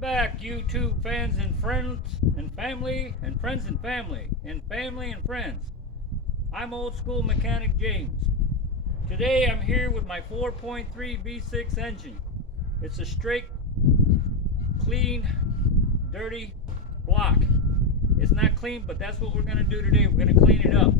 back, YouTube fans and friends and family and friends and family and family and friends. I'm old school mechanic James. Today I'm here with my 4.3 V6 engine. It's a straight, clean, dirty block. It's not clean, but that's what we're going to do today. We're going to clean it up.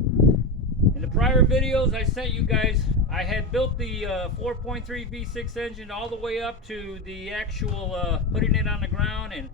In the prior videos I sent you guys, I had built the 4.3 V6 engine all the way up to the actual putting it on the ground and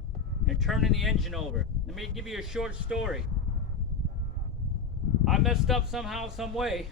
turning the engine over. Let me give you a short story. I messed up somehow, some way,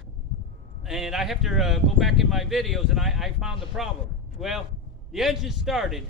and I have to go back in my videos, and I found the problem. Well, the engine started.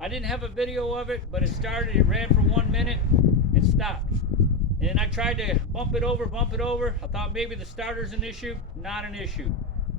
I didn't have a video of it, but it started. It ran for 1 minute and stopped. And then I tried to bump it over. I thought maybe the starter's an issue. Not an issue.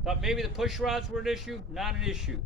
Thought maybe the push rods were an issue. Not an issue.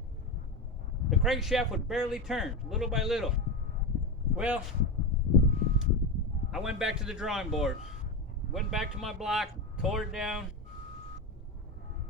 The crankshaft would barely turn, little by little. Well, I went back to the drawing board. Went back to my block, tore it down,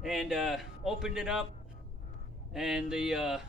and opened it up. And the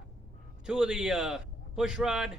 two of the push rod,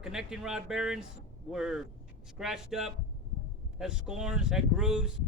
connecting rod bearings were scratched up, had scorns, had grooves.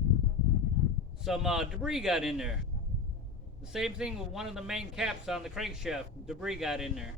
Some debris got in there. The same thing with one of the main caps on the crankshaft. Debris got in there.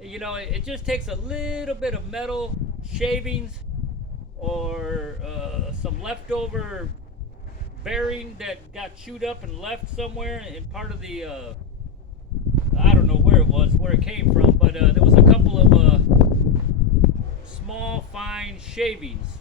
You know, it just takes a little bit of metal shavings or some leftover bearing that got chewed up and left somewhere in part of the I don't know where it was, where it came from, but there was a couple of small fine shavings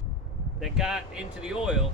that got into the oil.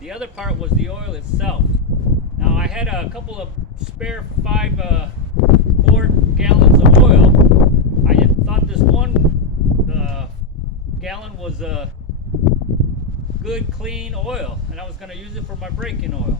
The other part was the oil itself. Now I had a couple of spare 5 quart gallons of oil. I thought this one gallon was good clean oil, and I was going to use it for my braking oil.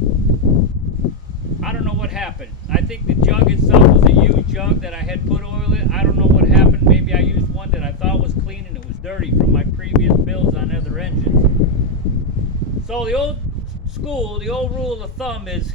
I don't know what happened. I think the jug itself was a huge jug that I had put oil in. I don't know what happened. Maybe I used one that I thought was clean and it was dirty from my previous builds on other engines. So the old school, the old rule of thumb is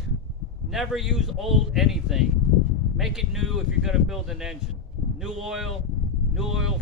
never use old anything. Make it new if you're going to build an engine. New oil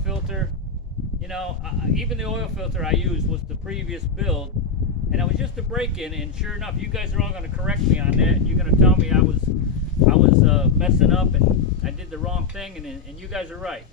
filter. You know, even the oil filter I used was the previous build, and it was just a break-in, and sure enough, you guys are all going to correct me on that, and you're going to tell me I was messing up and I did the wrong thing, and you guys are right.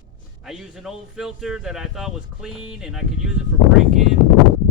I used an old filter that I thought was clean, and I could use it for break-in,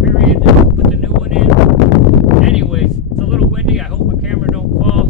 period, and put the new one in. Anyways, it's a little windy. I hope my camera don't fall.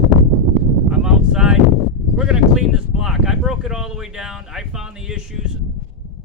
I'm outside. We're going to clean this block. I broke it all the way down. I found the issues.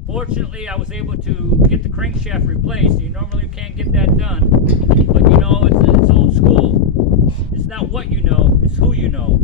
Fortunately, I was able to get the crankshaft replaced. You normally can't get that done, but you know, it's old school. It's not what you know, it's who you know,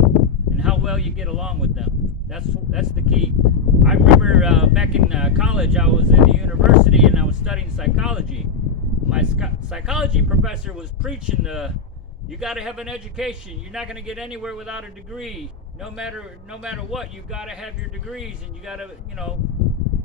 and how well you get along with them. That's the key. I remember back in college, I was in the university and I was studying psychology. My psychology professor was preaching you got to have an education. You're not going to get anywhere without a degree. No matter what, you got to have your degrees, and you got to, you know,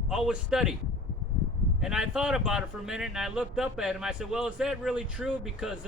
always study. And I thought about it for a minute, and I looked up at him. I said, well, is that really true? Because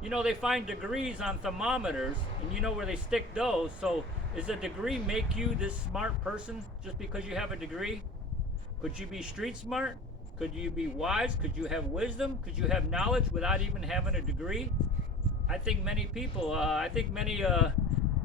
you know, they find degrees on thermometers, and you know where they stick those. So does a degree make you this smart person just because you have a degree? Could you be street smart? Could you be wise? Could you have wisdom? Could you have knowledge without even having a degree? I think many people, many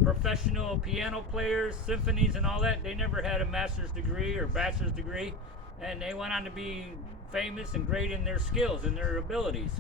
professional piano players, symphonies and all that, they never had a master's degree or bachelor's degree, and they went on to be famous and great in their skills and their abilities.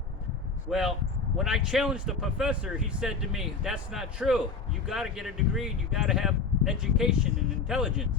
Well, when I challenged the professor, he said to me, that's not true. You got to get a degree, and you got to have education and intelligence.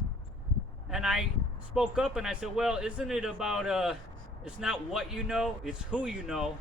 And I spoke up and I said, well, isn't it about it's not what you know, it's who you know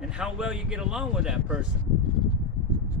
and how well you get along with that person.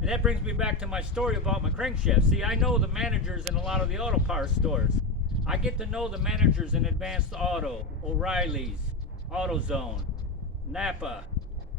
And that brings me back to my story about my crankshaft. See, I know the managers in a lot of the auto parts stores. I get to know the managers in Advanced Auto, O'Reilly's, AutoZone, Napa.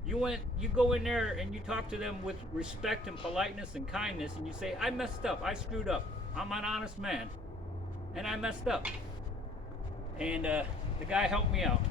You go in there and you talk to them with respect and politeness and kindness, and you say, I messed up, I screwed up. I'm an honest man, and I messed up. And the guy helped me out.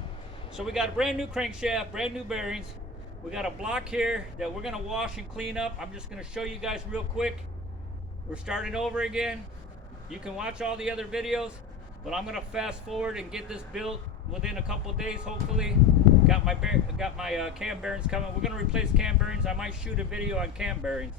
So we got a brand new crankshaft, brand new bearings. We got a block here that we're gonna wash and clean up. I'm just gonna show you guys real quick. We're starting over again. You can watch all the other videos. But I'm gonna fast forward and get this built within a couple days, hopefully. Got my cam bearings coming. We're gonna replace cam bearings. I might shoot a video on cam bearings.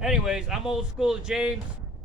Anyways, I'm old school James,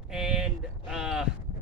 and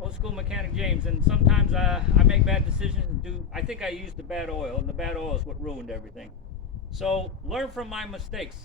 old school mechanic James, and sometimes I make bad decisions and I think I used the bad oil, and the bad oil is what ruined everything. So learn from my mistakes.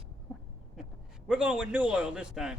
We're going with new oil this time.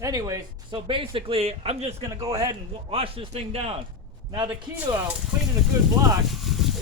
Anyways, so basically, I'm just gonna go ahead and wash this thing down. Now the key to cleaning a good block,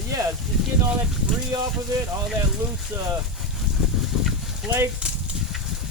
yes, is getting all that debris off of it, all that loose flakes.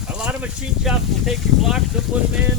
A lot of machine shops will take your blocks, they'll put them in.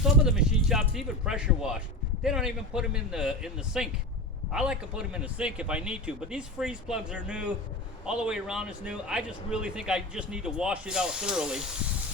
Some of the machine shops even pressure wash. They don't even put them in the sink. I like to put them in the sink if I need to, but these freeze plugs are new. All the way around is new. I just really think I just need to wash it out thoroughly.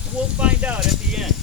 And we'll find out at the end.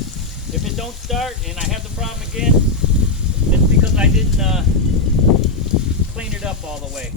If it don't start and I have the problem again, it's because I didn't clean it up all the way.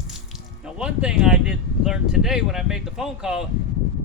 Now one thing I did learn today when I made the phone call,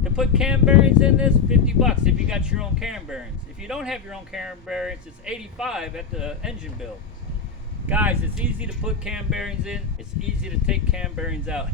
to put cam bearings in this, 50 bucks if you got your own cam bearings. If you don't have your own cam bearings, it's 85 at the engine build. Guys, it's easy to put cam bearings in. It's easy to take cam bearings out.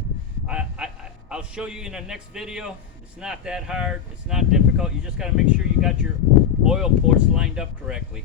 I'll show you in the next video. It's not that hard. It's not difficult. You just got to make sure you got your oil ports lined up correctly.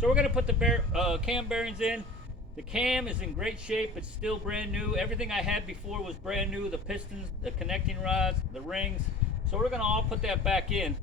So we're going to put the cam bearings in. The cam is in great shape. It's still brand new. Everything I had before was brand new. The pistons, the connecting rods, the rings. So we're going to all put that back in.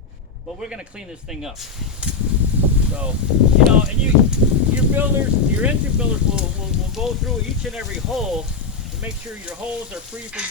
But we're going to clean this thing up. So, you know, and your builders, your engine builders will go through each and every hole to make sure your holes are free from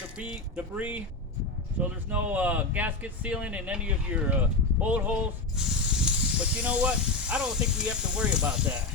debris. So there's no gasket sealing in any of your bolt holes. But you know what? I don't think we have to worry about that,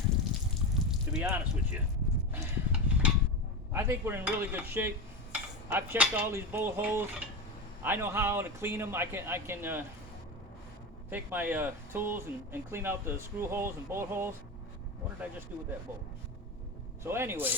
to be honest with you. I think we're in really good shape. I've checked all these bolt holes. I know how to clean them. I can take my tools and clean out the screw holes and bolt holes. What did I just do with that bolt? So anyway,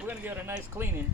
we're gonna give it a nice cleaning.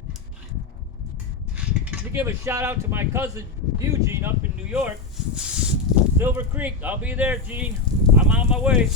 To give a shout out to my cousin Eugene up in New York, Silver Creek. I'll be there, Gene. I'm on my way. I'll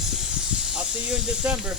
see you in December.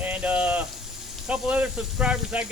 And a couple other subscribers I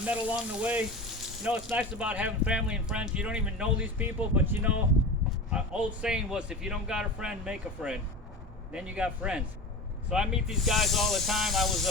met along the way. You know, it's nice about having family and friends. You don't even know these people, but you know, old saying was, if you don't got a friend, make a friend. Then you got friends. So I meet these guys all the time. I was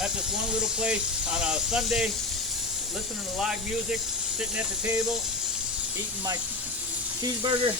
at this one little place on a Sunday, listening to live music, sitting at the table, eating my cheeseburger,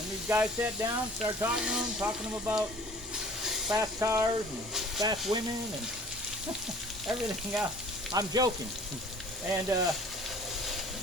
and these guys sat down, started talking to them about fast cars and fast women and everything else. I'm joking. And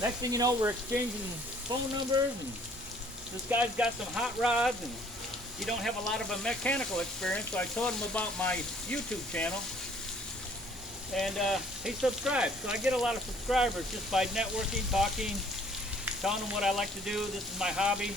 next thing you know, we're exchanging phone numbers, and this guy's got some hot rods, and he don't have a lot of a mechanical experience, so I told him about my YouTube channel. And he subscribed. So I get a lot of subscribers just by networking, talking, telling them what I like to do. This is my hobby.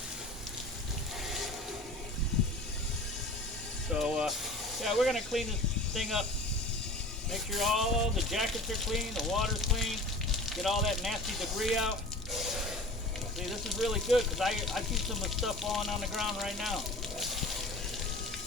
So yeah, we're gonna clean this thing up. Make sure all the jackets are clean, the water's clean. Get all that nasty debris out. See, this is really good because I see some of the stuff falling on the ground right now.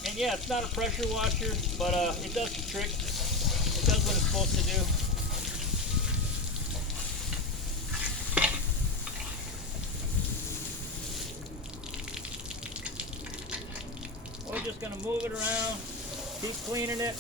And yeah, it's not a pressure washer, but it does the trick. It does what it's supposed to do. We're just going to move it around, keep cleaning it.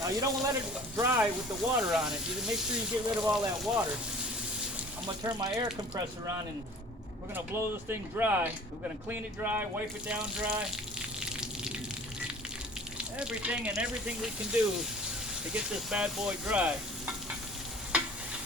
Now you don't let it dry with the water on it. You can make sure you get rid of all that water. I'm going to turn my air compressor on and we're going to blow this thing dry. We're going to clean it dry, wipe it down dry. Everything we can do to get this bad boy dry.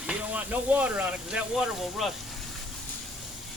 You don't want no water on it because that water will rust.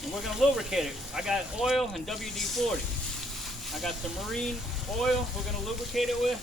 And we're going to lubricate it. I got oil and WD-40. I got some marine oil we're going to lubricate it with.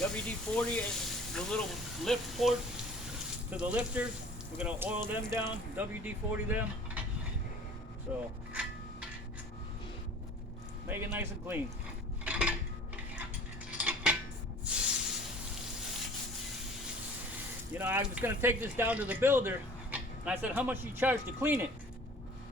WD-40 is the little lift port to the lifters. We're going to oil them down, WD-40 them. So, make it nice and clean. You know, I was going to take this down to the builder, and I said, how much do you charge to clean it?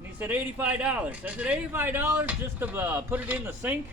And he said $85. I said $85 just to put it in the sink?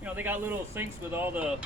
You know, they got little sinks with all the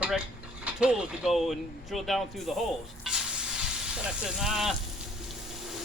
correct tools to go and drill down through the holes. But I said, nah,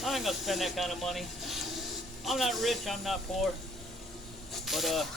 I ain't gonna spend that kind of money. I'm not rich, I'm not poor. But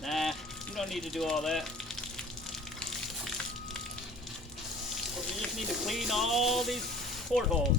nah, you don't need to do all that. You just need to clean all these portholes.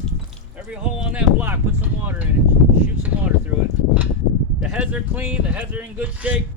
Every hole on that block, put some water in it. Shoot some water through it. The heads are clean, the heads are in good shape.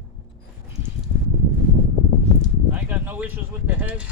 I ain't got no issues with the heads.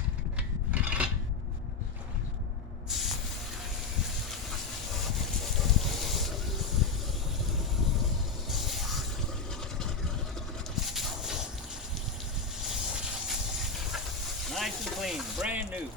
Nice and clean, brand new.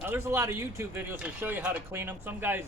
Now there's a lot of YouTube videos that show you how to clean them. Some guys,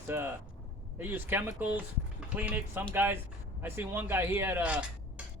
they use chemicals to clean it. Some guys, I seen one guy, he had a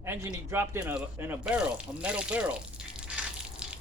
engine he dropped in a barrel, a metal barrel.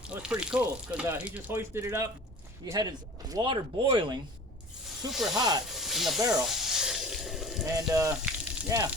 That was pretty cool because he just hoisted it up. He had his water boiling, super hot in the barrel. And yeah,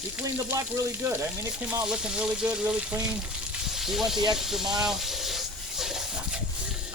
he cleaned the block really good. I mean, it came out looking really good, really clean. He went the extra mile.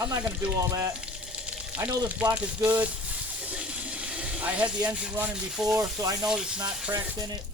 I'm not going to do all that. I know this block is good. I had the engine running before, so I know there's not cracks in it.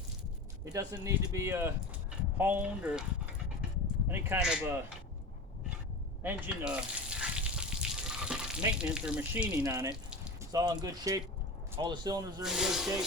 It doesn't need to be honed or any kind of engine maintenance or machining on it. It's all in good shape. All the cylinders are in good shape.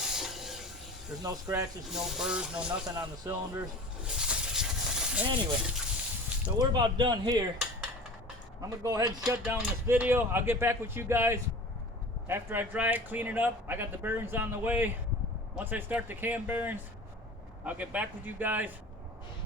There's no scratches, no burrs, no nothing on the cylinders. Anyway, so we're about done here. I'm gonna go ahead and shut down this video. I'll get back with you guys after I dry it, clean it up. I got the bearings on the way. Once I start the cam bearings, I'll get back with you guys.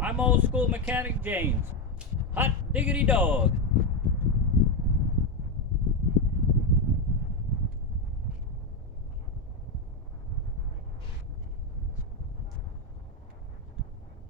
I'm Old School Mechanic James. Hot diggity dog.